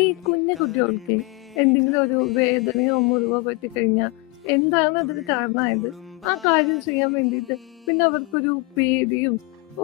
ഈ കുഞ്ഞു കുട്ടികൾക്ക് എന്തെങ്കിലും ഒരു വേദനയോ മുറിവോ പറ്റിക്കഴിഞ്ഞാൽ എന്താണ് അതിന് കാരണമായത്? ആ കാര്യം ചെയ്യാൻ വേണ്ടിയിട്ട് പിന്നെ അവർക്കൊരു പേടിയും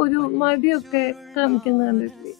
ഒരു മടിയൊക്കെ കാണിക്കുന്നത് കണ്ടിട്ടില്ലേ?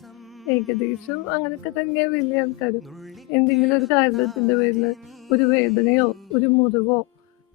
ഏകദേശം അങ്ങനെയൊക്കെ തന്നെയാ വലിയ ആൾക്കാരും. എന്തെങ്കിലും ഒരു കാരണത്തിന്റെ പേരില് ഒരു വേദനയോ ഒരു മുറിവോ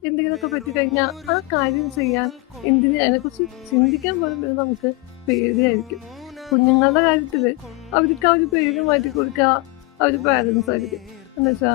എന്തെങ്കിലുമൊക്കെ പറ്റിക്കഴിഞ്ഞാൽ ആ കാര്യം ചെയ്യാൻ എന്തിന് അതിനെക്കുറിച്ച് ചിന്തിക്കാൻ പോലും പിന്നെ നമുക്ക് പേടിയായിരിക്കും. കുഞ്ഞുങ്ങളുടെ കാര്യത്തില് അവർക്ക് ആ ഒരു പേടി മാറ്റി കൊടുക്കുക അവര് പാരന്റ്സ് ആയിരിക്കും. എന്നുവെച്ചാ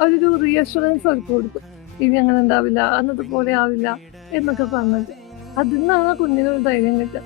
അവരൊരു റീഅഷുറൻസ് അവർക്ക് കൊടുക്കും. ഇനി അങ്ങനെ ഉണ്ടാവില്ല, അന്നത്തെ പോലെ ആവില്ല എന്നൊക്കെ പറഞ്ഞിട്ട്. അതിൽ നിന്നാണ് ആ കുഞ്ഞിനൊരു ധൈര്യം കിട്ടുക.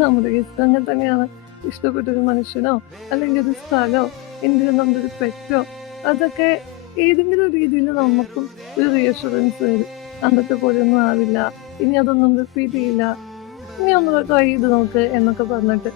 നമ്മുടെ കേസിൽ അങ്ങനെ തന്നെയാണ്. ഇഷ്ടപ്പെട്ടൊരു മനുഷ്യനോ അല്ലെങ്കിൽ ഒരു സ്ഥലോ എന്തിനും നമ്മുടെ ഒരു പെറ്റോ അതൊക്കെ ഏതെങ്കിലും ഒരു രീതിയിൽ നമുക്കും ഒരു റീഅഷുറൻസ് തരും. അന്നത്തെ പോലെ ഒന്നും ആവില്ല, ഇനി അതൊന്നും റിപ്പീറ്റ് ചെയ്യില്ല, ഇനി ഒന്ന് ട്രൈ ചെയ്ത് നോക്ക് എന്നൊക്കെ പറഞ്ഞിട്ട്.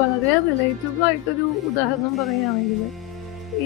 വളരെ റിലേറ്റബിൾ ആയിട്ടൊരു ഉദാഹരണം പറയുകയാണെങ്കിൽ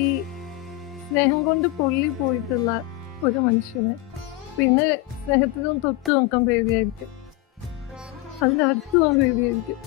ഈ സ്നേഹം കൊണ്ട് പൊള്ളി പോയിട്ടുള്ള ഒരു മനുഷ്യന് പിന്നെ സ്നേഹത്തിനും തൊട്ട് നോക്കാൻ പേടിയായിരിക്കും, അതിന്റെ അടുത്ത് പോകാൻ പേടിയായിരിക്കും.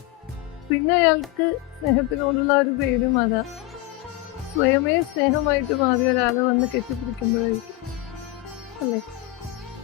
പിന്നെ അയാൾക്ക് സ്നേഹത്തിനോടുള്ള ഒരു പേടി മാറാം സ്വയമേ സ്നേഹമായിട്ട് മാറിയ ഒരാളെ വന്ന് കെട്ടിപ്പിടിക്കുമ്പോഴായിരിക്കും, അല്ലേ?